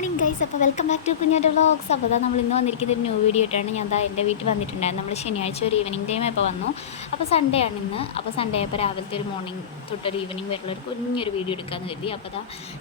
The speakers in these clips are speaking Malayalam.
Morning guys. അപ്പോൾ welcome back to Kunjatta vlogs. അപ്പോൾ നമ്മൾ ഇന്ന് വന്നിരിക്കുന്ന ഒരു ന്യൂ വീഡിയോ ആയിട്ടാണ്. ഞാൻ എൻ്റെ വീട്ടിൽ വന്നിട്ടുണ്ടായിരുന്നു. നമ്മൾ ശനിയാഴ്ച ഒരു ഈവനിങ് ടൈം ഇപ്പോൾ വന്നു. അപ്പോൾ സൺഡേ ആണ് ഇന്ന്. അപ്പോൾ സൺഡേ ആയപ്പോൾ രാവിലത്തെ ഒരു മോർണിംഗ് തൊട്ടൊരു ഈവനിങ് വരെയുള്ള ഒരു കുഞ്ഞൊരു വീഡിയോ എടുക്കാമെന്ന് കരുതി. അപ്പോൾ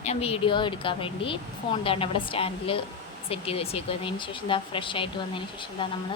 ഞാൻ വീഡിയോ എടുക്കാൻ വേണ്ടി ഫോൺ തന്നെ അവിടെ സ്റ്റാൻഡിൽ സെറ്റ് ചെയ്ത് വെച്ചേക്കും. അതിന് ശേഷം ഫ്രഷ് ആയിട്ട് വന്നതിന് ശേഷം നമ്മൾ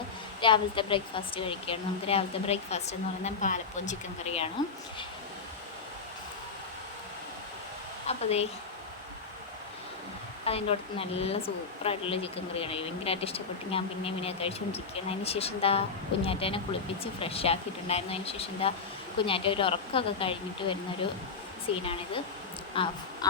രാവിലത്തെ ബ്രേക്ക്ഫാസ്റ്റ് കഴിക്കുകയാണ്. നമുക്ക് രാവിലത്തെ ബ്രേക്ക്ഫാസ്റ്റ് എന്ന് പറയുന്നത് പാലപ്പവും ചിക്കൻ കറിയാണ്. അപ്പോൾ അതിൻ്റെ അടുത്ത് നല്ല സൂപ്പറായിട്ടുള്ള ചിക്കൻ കറിയാണ്. ഭയങ്കരമായിട്ട് ഇഷ്ടപ്പെട്ട് ഞാൻ പിന്നെ കഴിച്ചുകൊണ്ടിരിക്കുകയാണ്. അതിന് ശേഷം കുഞ്ഞാറ്റേനെ കുളിപ്പിച്ച് ഫ്രഷ് ആക്കിയിട്ടുണ്ടായിരുന്നു. അതിന് ശേഷം കുഞ്ഞാറ്റ ഒരു ഉറക്കമൊക്കെ കഴിഞ്ഞിട്ട് വരുന്നൊരു സീനാണിത്.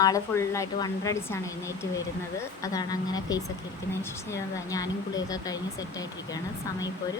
ആൾ ഫുള്ളായിട്ട് വണ്ടടിച്ചാണ് എഴുന്നേറ്റ് വരുന്നത്. അതാണ് അങ്ങനെ ഫേസൊക്കെ ഇരിക്കുന്നതിന് ശേഷം ഞാനും കുളിയൊക്കെ കഴിഞ്ഞ് സെറ്റായിട്ടിരിക്കുകയാണ്. സമയം ഇപ്പോൾ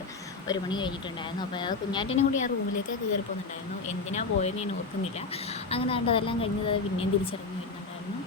ഒരു മണി കഴിഞ്ഞിട്ടുണ്ടായിരുന്നു. അപ്പോൾ കുഞ്ഞാറ്റേനെ കൂടി ആ റൂമിലേക്ക് കയറി പോകുന്നുണ്ടായിരുന്നു. എന്തിനാണ് പോയെന്ന് ഞാൻ ഓർക്കുന്നില്ല. അങ്ങനെ അതെല്ലാം കഴിഞ്ഞത് പിന്നെയും തിരിച്ചിറങ്ങി വരുന്നുണ്ടായിരുന്നു.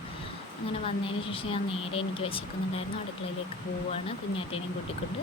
അങ്ങനെ വന്നതിന് ശേഷം ഞാൻ നേരെ എനിക്ക് വിശക്കുന്നുണ്ടായിരുന്നു. അടുക്കളയിലേക്ക് പോവുകയാണ് കുഞ്ഞാറ്റേനെയും കൂട്ടിക്കൊണ്ട്.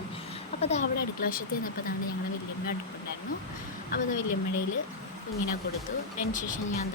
അപ്പോൾ അവിടെ അടുക്കള വശത്ത് നിന്നപ്പോൾ ഞങ്ങളുടെ വല്യമ്മ അടുപ്പുണ്ടായിരുന്നു. അപ്പോൾ വല്യമ്മയുടെ കുഞ്ഞിനെ കൊടുത്തു. അതിന് ശേഷം ഞാൻ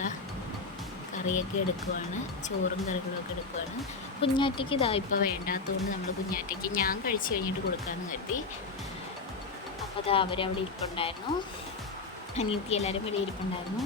കറിയൊക്കെ എടുക്കുവാണ്. ചോറും കറികളൊക്കെ എടുക്കുവാണ്. കുഞ്ഞാറ്റയ്ക്ക് ഇപ്പോൾ വേണ്ടാത്തതുകൊണ്ട് നമ്മൾ കുഞ്ഞാറ്റയ്ക്ക് ഞാൻ കഴിച്ച് കഴിഞ്ഞിട്ട് കൊടുക്കാമെന്ന് കരുതി. അപ്പോൾ അവരവിടെ ഇരിപ്പുണ്ടായിരുന്നു. അനിയത്തി എല്ലാവരും ഇവിടെ ഇരിപ്പുണ്ടായിരുന്നു.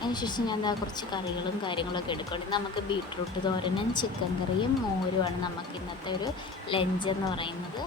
അതിനുശേഷം ഞാൻ കുറച്ച് കറികളും കാര്യങ്ങളൊക്കെ എടുക്കുകയാണ്. നമുക്ക് ബീട്രൂട്ട് തോരനും ചിക്കൻ കറിയും മോരുമാണ് നമുക്ക് ഇന്നത്തെ ഒരു ലഞ്ച് എന്ന് പറയുന്നത്.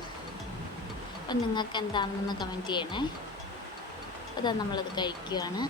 അപ്പം നിങ്ങൾക്ക് എന്താണെന്നൊന്ന് കമൻറ്റ് ചെയ്യണേ. അപ്പോൾ നമ്മളത് കഴിക്കുകയാണ്.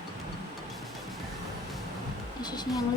അതിനുശേഷം ഞങ്ങൾ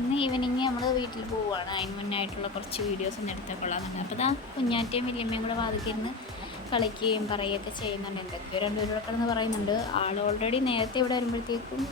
ഇന്ന് ഈവനിങ് നമ്മൾ വീട്ടിൽ പോവുകയാണ്. അതിന് മുന്നായിട്ടുള്ള കുറച്ച് വീഡിയോസ് ഒന്ന് എടുത്താൽ കൊള്ളാമെന്നുണ്ട്. അപ്പോൾ കുഞ്ഞാറ്റയും വല്യമ്മയും കൂടെ വാതിക്കിരുന്ന് കളിക്കുകയും പറയുകയൊക്കെ ചെയ്യുന്നുണ്ട്. എന്തൊക്കെയോ രണ്ടുപേരോടെ കിടന്ന് പറയുന്നുണ്ട്. ആൾ ഓൾറെഡി നേരത്തെ ഇവിടെ വരുമ്പോഴത്തേക്കും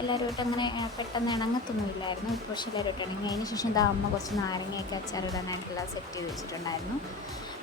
എല്ലാവരുമായിട്ട് അങ്ങനെ പെട്ടെന്ന് ഇണങ്ങത്തൊന്നുമില്ലായിരുന്നു. ഇപ്പോൾ പക്ഷേ എല്ലാവരുമായിട്ട് ഇണങ്ങി. അതിന് ശേഷം അമ്മ കുറച്ച് നാരങ്ങയൊക്കെ അച്ചാറിടാനായിട്ടുള്ള സെറ്റ് ചെയ്ത് വെച്ചിട്ടുണ്ടായിരുന്നു.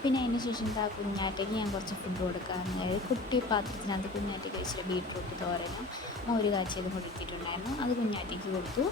പിന്നെ അതിന് ശേഷം കുഞ്ഞാറ്റയ്ക്ക് ഞാൻ കുറച്ച് ഫുഡ് കൊടുക്കാമെന്ന് കുട്ടി പാത്രത്തിനകത്ത് കുഞ്ഞാറ്റയ്ക്ക് വെച്ചിട്ട് ബീട്രൂട്ട് തോരനും മോര് കാച്ചിയതും കൊടുത്തിട്ടുണ്ടായിരുന്നു. അത് കുഞ്ഞാറ്റയ്ക്ക് കൊടുത്തു.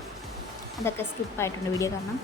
അതൊക്കെ സ്കിപ്പായിട്ടുണ്ട് വീഡിയോ, കാരണം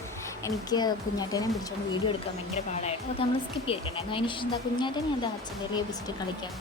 എനിക്ക് കുഞ്ഞാറ്റേനെ പിടിച്ചുകൊണ്ട് വീഡിയോ എടുക്കാൻ ഭയങ്കര പാടായിരുന്നു. അത് നമ്മൾ സ്കിപ്പ് ചെയ്തിട്ടുണ്ടായിരുന്നു. അതിന് ശേഷം കുഞ്ഞാറ്റേനെ അച്ഛൻ്റെ ലഭിച്ചിട്ട് കളിക്കാൻ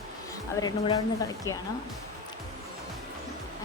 അവർ രണ്ടും കൂടെ വന്ന് കളിക്കുകയാണ്.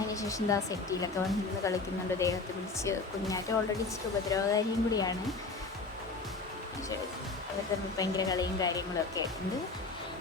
അതിനുശേഷം സെറ്റിയിലൊക്കെ വന്നിരുന്ന് കളിക്കുന്നുണ്ട്. ദേഹത്ത് പിടിച്ച്. കുഞ്ഞാറ്റ ഓൾറെഡി ഇച്ചിരി ഉപദ്രവകാരിയും കൂടിയാണ്. പക്ഷേ അവർ തമ്മിൽ ഭയങ്കര കളിയും കാര്യങ്ങളൊക്കെ ആയിട്ടുണ്ട്.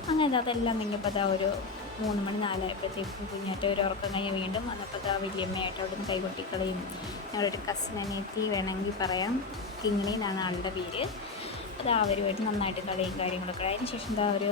അങ്ങനെ അതെല്ലാം കഴിഞ്ഞപ്പോൾ ഒരു 3 മണി 4 ആയപ്പോഴത്തേക്കും കുഞ്ഞാറ്റ ഒരു ഉറക്കം കഴിഞ്ഞ് വീണ്ടും വന്നപ്പോൾ വല്യമ്മയായിട്ട് അവിടെ നിന്ന് കൈകൊട്ടിക്കളയും. ഞങ്ങളുടെ ഒരു കസിൻ അനിയത്തി വേണമെങ്കിൽ പറയാം, കിങ്ങിണി എന്നാണ് ആളുടെ പേര്. അവരുമായിട്ട് നന്നായിട്ട് കളിയും കാര്യങ്ങളൊക്കെ. അതിന് ശേഷം ഒരു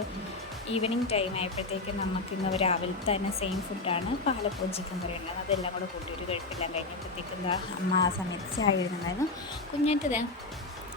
ഈവനിങ് ടൈം ആയപ്പോഴത്തേക്കും നമുക്കിന്ന് രാവിലെ തന്നെ സെയിം ഫുഡാണ്. പാലപ്പവും ചിക്കൻ കറി ഉണ്ടായിരുന്നു. അതെല്ലാം കൂടെ കൂട്ടി ഒരു കഴിപ്പെല്ലാം കഴിഞ്ഞപ്പോഴത്തേക്കും അമ്മ ആ സമയത്ത് ചായ ഇടുന്നുണ്ടായിരുന്നു. കുഞ്ഞാറ്റത്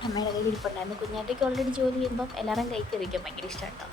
അമ്മയുടെ കയ്യിൽ ഇരിപ്പുണ്ടായിരുന്നു. കുഞ്ഞാറ്റയ്ക്ക് ഓൾറെഡി ജോലി ചെയ്യുമ്പം എല്ലാവരും കൈ കറിക്കാൻ ഭയങ്കര ഇഷ്ടം കേട്ടോ.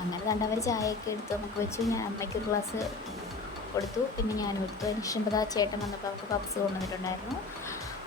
അങ്ങനെ അവർ ചായയൊക്കെ എടുത്ത് നമുക്ക് വെച്ചു. ഞാൻ അമ്മയ്ക്ക് ഒരു ഗ്ലാസ് കൊടുത്തു. പിന്നെ ഞാനും എടുത്തു. അതിന് ശേഷം ചേട്ടൻ വന്നപ്പോൾ നമുക്ക് പപ്സ് കൊണ്ടുവന്നിട്ടുണ്ടായിരുന്നു.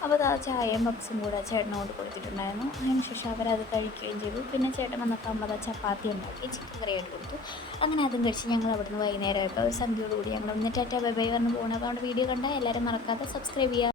അപ്പോൾ ചായയും പപ്സും കൂടെ ചേട്ടനെ കൊണ്ട് കൊടുത്തിട്ടുണ്ടായിരുന്നു. അതിന് ശേഷം അവരത് കഴിക്കുകയും ചെയ്തു. പിന്നെ ചേട്ടൻ വന്നപ്പോൾ ചപ്പാത്തി ഉണ്ടാക്കി ചിക്കൻ കറിയായിട്ട് കൊടുത്തു. അങ്ങനെ അതും കഴിച്ച് ഞങ്ങൾ അവിടുന്ന് വൈകുന്നേരം ആയപ്പോൾ സന്ധ്യയോടുകൂടി ഞങ്ങൾ ടാറ്റാ ബൈ ബൈ പറഞ്ഞ് പോകണം. അപ്പോൾ അവിടെ വീഡിയോ കണ്ടാൽ എല്ലാവരും മറക്കാതെ സബ്സ്ക്രൈബ് ചെയ്യുക.